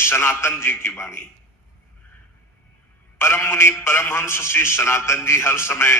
सनातन जी की वाणी। परम मुनि परमहंस श्री सनातन जी हर समय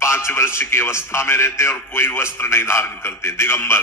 5 वर्ष की अवस्था में रहते और कोई वस्त्र नहीं धारण करते, दिगंबर।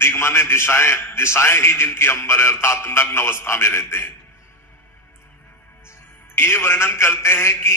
दिग माने दिशाएं, दिशाएं ही जिनकी अंबर है, अर्थात नग्न अवस्था में रहते हैं। ये वर्णन करते हैं कि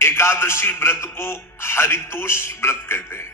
एकादशी व्रत को हरितोष व्रत कहते हैं।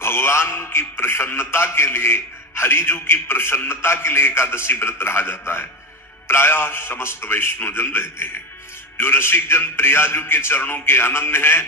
भगवान की प्रसन्नता के लिए, हरिजू की प्रसन्नता के लिए एकादशी व्रत रहा जाता है। प्रायः समस्त वैष्णव जन रहते हैं। जो रसिक जन प्रियाजू के चरणों के अनन्य हैं,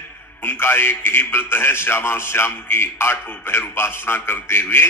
उनका एक ही व्रत है, श्यामा श्याम की 8 पहर उपासना करते हुए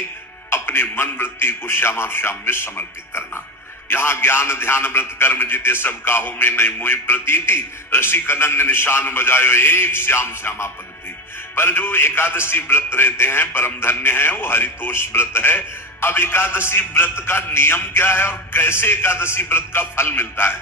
अपने मन वृत्ति को श्यामा श्याम में समर्पित करना। यहाँ ज्ञान ध्यान व्रत कर्म जिते सब काहो में नहीं मोहि प्रतीति, रसिक अनन्य निशान बजायो एक श्याम श्यामापन प्रीति। पर जो एकादशी व्रत रहते हैं परम धन्य है, वो हरितोष व्रत है। अब एकादशी व्रत का नियम क्या है और कैसे एकादशी व्रत का फल मिलता है,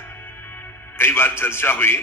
कई बार चर्चा हुई।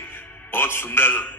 बहुत सुंदर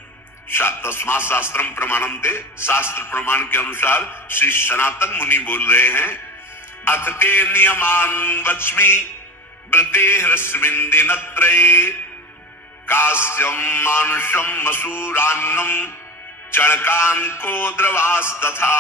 तस्मात् शास्त्रम प्रमाणम थे, शास्त्र प्रमाण के अनुसार श्री सनातन मुनि बोल रहे हैं, अथ ते नियमान वच्मि व्रते ह्रस्मिन् दिनत्रये, कास्यं मानुषं मसूरान्नं चणकान् को द्रवास्तथा,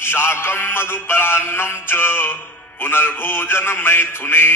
शाकं मधुपरान्नं च पुनर्भोजन मैथुने,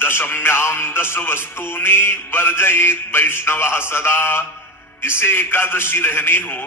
दशम्यां 10 वस्तूनि वर्जयेत् वैष्णवः सदा। जिसे एकादशी रहनी हो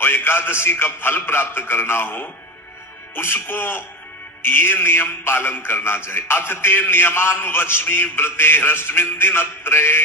और एकादशी का फल प्राप्त करना हो, उसको ये नियम पालन करना चाहिए। अथ ते नियमान वच्मि व्रते ह्रस्मिन् दिनत्रये,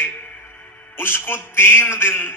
उसको 3 दिन,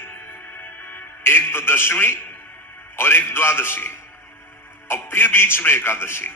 एक तो दशमी और एक द्वादशी और फिर बीच में एकादशी,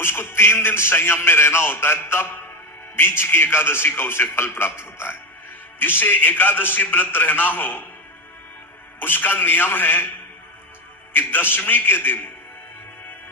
उसको 3 दिन संयम में रहना होता है, तब बीच की एकादशी का उसे फल प्राप्त होता है। जिसे एकादशी व्रत रहना हो, उसका नियम है कि दशमी के दिन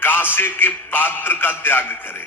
कांसे के पात्र का त्याग करे।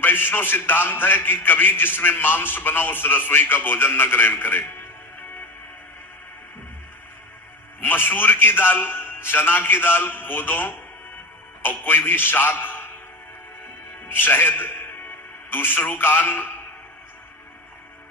वैष्णव सिद्धांत है कि कभी जिसमें मांस बना उस रसोई का भोजन न ग्रहण करे। मसूर की दाल, चना की दाल, कोदों और कोई भी शाक, शहद, दूसरों का अन्न,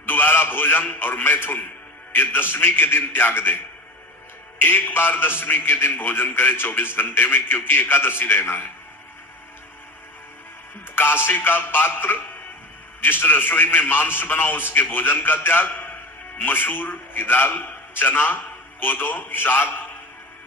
दोबारा भोजन और मैथुन, ये दशमी के दिन त्याग दे। एक बार दशमी के दिन भोजन करे 24 घंटे में, क्योंकि एकादशी रहना है। कांसे का पात्र, जिस रसोई में मांस बना उसके भोजन का त्याग, मसूर की दाल, चना, कोदो, शाक,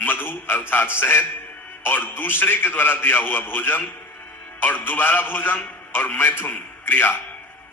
मधु अर्थात शहद और दूसरे के द्वारा दिया हुआ भोजन और दोबारा भोजन और मैथुन क्रिया,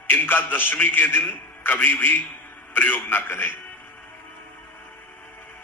इनका दशमी के दिन कभी भी प्रयोग ना करें।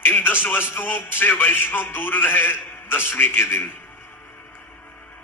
इन 10 वस्तुओं से वैष्णव दूर रहे दशमी के दिन।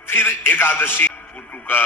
फिर एकादशी पुटू का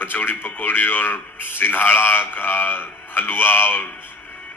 कचौड़ी पकौड़ी और सिंघाड़ा का हलवा और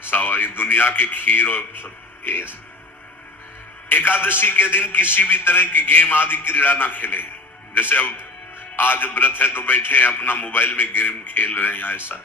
सवारी दुनिया के खीर और सब। एकादशी के दिन किसी भी तरह की गेम आदि क्रीड़ा ना खेले। जैसे अब आज व्रत है तो बैठे हैं अपना मोबाइल में गेम खेल रहे हैं, ऐसा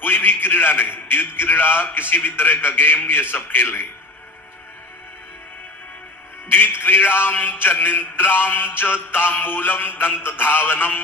कोई भी क्रीड़ा नहीं। द्वित क्रीड़ा, किसी भी तरह का गेम, ये सब खेल नहीं। द्वित क्रीड़ाम च निद्राम च तांबूलम दंत धावनम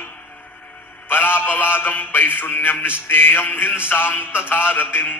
परापवादम पैशून्यम स्तेयम हिंसाम तथा रतिम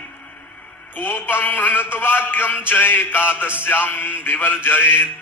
कोपम हनत वाक्यम च एकादश्याम विवर्जयेत्।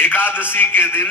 एकादशी के दिन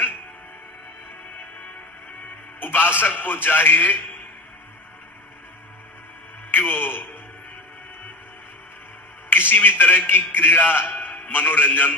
उपासक को चाहिए कि वो किसी भी तरह की क्रीड़ा, मनोरंजन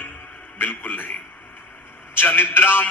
बिल्कुल नहीं। चनिद्राम,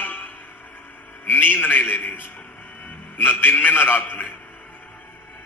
नींद नहीं लेनी उसको, न दिन में न रात में।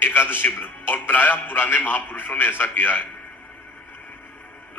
एकादशी व्रत, और प्रायः पुराने महापुरुषों ने ऐसा किया है।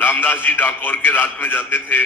रामदास जी डाकोर के रात में जाते थे,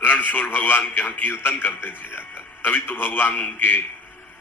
रणछोड़ भगवान के यहाँ कीर्तन करते थे जाकर। तभी तो भगवान उनके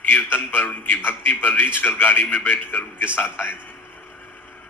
कीर्तन पर, उनकी भक्ति पर रीझ कर गाड़ी में बैठकर उनके साथ आए थे।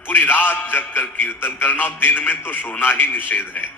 पूरी रात जगकर कीर्तन करना, दिन में तो सोना ही निषेध है।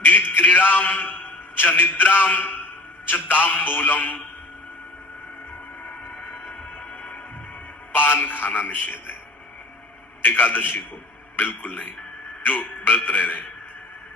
द्वित क्रीड़ाम च निद्राम च तांबूलम, पान खाना निषेध है एकादशी को, बिल्कुल नहीं, जो व्रत रह रहे हैं।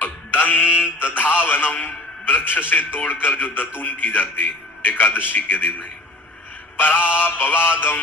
और दंत धावनम, वृक्ष से तोड़कर जो दतून की जाती है, एकादशी के दिन नहीं। परा अपवादम,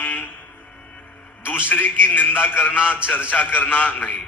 दूसरे की निंदा करना, चर्चा करना नहीं,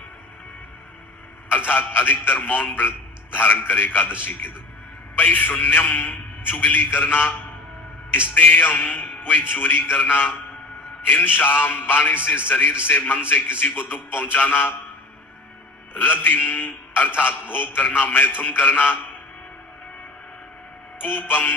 अर्थात अधिकतर मौन व्रत धारण करे एकादशी के दिन। पैशून्यम, चुगली करना, स्तेयम, कोई चोरी करना, हिंसाम, वाणी से, शरीर से, मन से किसी को दुख पहुंचाना, रतिम अर्थात भोग करना, मैथुन करना, कोपम,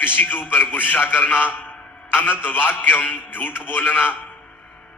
किसी के ऊपर गुस्सा करना, अनत वाक्यम, झूठ बोलना,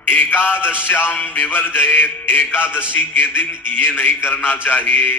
एकादश्याम विवर्जयेत, एकादशी के दिन ये नहीं करना चाहिए।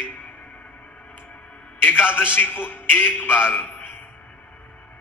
एकादशी को एक बार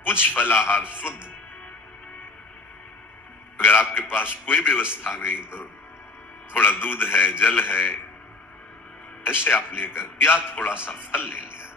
कुछ फलाहार शुद्ध, अगर आपके पास कोई व्यवस्था नहीं तो थोड़ा दूध है, जल है, ऐसे आप लेकर, या थोड़ा सा फल ले लिया,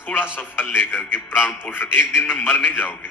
थोड़ा सा फल लेकर के प्राण पोषण, एक दिन में मर नहीं जाओगे।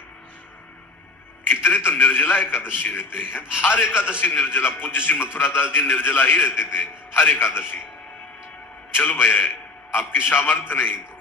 कितने तो निर्जला एकादशी रहते हैं, हर एकादशी निर्जला। पूज्य श्री मथुरा दास जी निर्जला ही रहते थे हर एकादशी। चलो भैया आपकी सामर्थ्य नहीं तो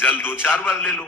जल 2-4 बार ले लो,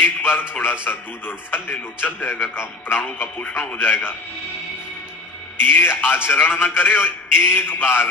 एक बार थोड़ा सा दूध और फल ले लो, चल जाएगा काम, प्राणों का पोषण हो जाएगा। ये आचरण न करे और एक बार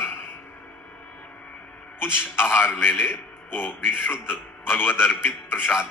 कुछ आहार ले ले, वो भी शुद्ध भगवद अर्पित प्रसाद।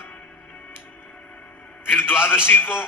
फिर द्वादशी को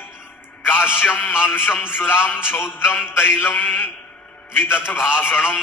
काश्यम, मांसम, सुराम, छौद्रम, तैलम, विदथ भाषणम,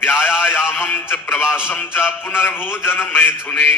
व्यायामम च प्रवासम च पुनर्भोजन मैथुने,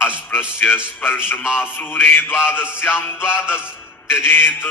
अस्पृश्य स्पर्श मासूरे द्वादश्याम द्वादश त्यजेत।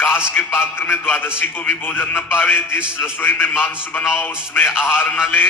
कांस के पात्र में द्वादशी को भी भोजन न पावे, जिस रसोई में मांस बनाओ उसमें आहार न ले,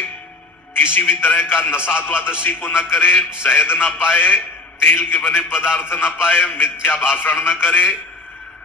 किसी भी तरह का नशा द्वादशी को न करे, शहद न पाए, तेल के बने पदार्थ न पाए, मिथ्या भाषण न करे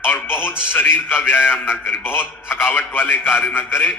और बहुत शरीर का व्यायाम न करे, बहुत थकावट वाले कार्य न करे,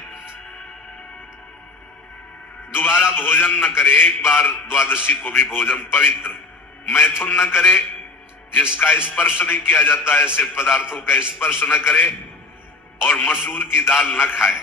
दोबारा भोजन न करे, एक बार द्वादशी को भी भोजन पवित्र, मैथुन न करे, जिसका स्पर्श नहीं किया जाता ऐसे पदार्थों का स्पर्श न करे, और मसूर की दाल न खाए।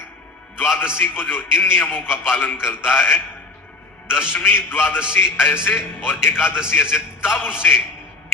द्वादशी को जो इन नियमों का पालन करता है, दशमी द्वादशी ऐसे और एकादशी ऐसे, तब उसे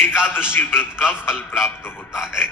एकादशी व्रत का फल प्राप्त होता है।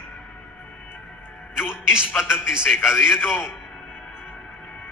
जो इस पद्धति से एकादशी, ये जो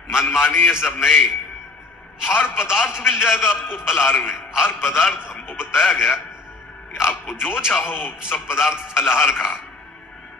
मनमानी है सब नहीं, हर पदार्थ मिल जाएगा आपको फलाहार में, हर पदार्थ हमको बताया गया कि आपको जो चाहो सब पदार्थ फलाहार का।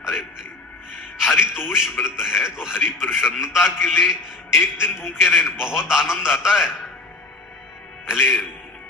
अरे भाई हरितोष व्रत है तो हरि प्रसन्नता के लिए एक दिन भूखे रहने बहुत आनंद आता है। पहले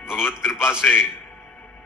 भगवत कृपा से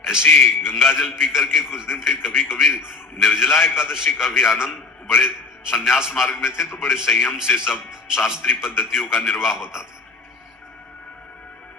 ऐसी गंगा जल पी करके कुछ दिन, फिर कभी कभी निर्जला एकादशी का भी आनंद। बड़े संन्यास मार्ग में थे तो बड़े संयम से सब शास्त्रीय पद्धतियों का निर्वाह होता था।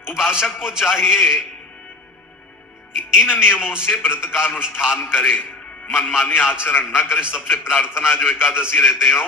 उपासक को चाहिए कि इन नियमों से व्रत का अनुष्ठान करे, मनमानी आचरण न करे। सबसे प्रार्थना जो एकादशी रहते हो,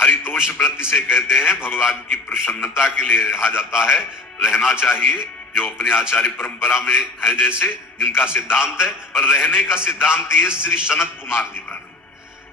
हरितोष व्रत इसे कहते हैं, भगवान की प्रसन्नता के लिए रहा जाता है, रहना चाहिए। जो अपनी आचार्य परंपरा में है, जैसे जिनका सिद्धांत है, पर रहने का सिद्धांत ये श्री सनत कुमार जी वर्णन,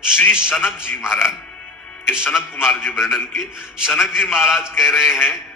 श्री सनत जी महाराज, ये सनत कुमार जी वर्णन की। सनत जी महाराज कह रहे हैं,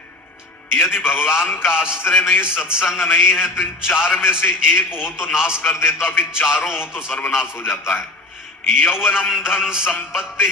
यदि भगवान का आश्रय नहीं, सत्संग नहीं है, तो इन 4 में से एक हो तो नाश कर देता, फिर चारों हो तो सर्वनाश हो जाता है। यौवनम धन संपत्ति,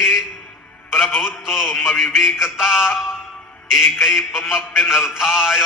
प्रभुत्व विवेकता, एकैपमप्यनर्थाय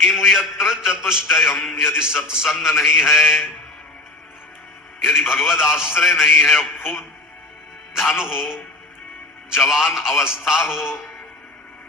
किमु यत्र चतुष्टयम। यदि सत्संग नहीं है, यदि भगवद आश्रय नहीं है, खूब धन हो, जवान अवस्था हो,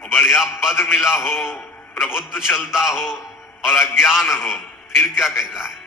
बढ़िया पद मिला हो, प्रभुत्व चलता हो और अज्ञान हो, फिर क्या कहता है?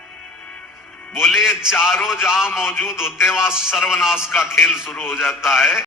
बोले चारों जहां मौजूद होते हैं वहां सर्वनाश का खेल शुरू हो जाता है।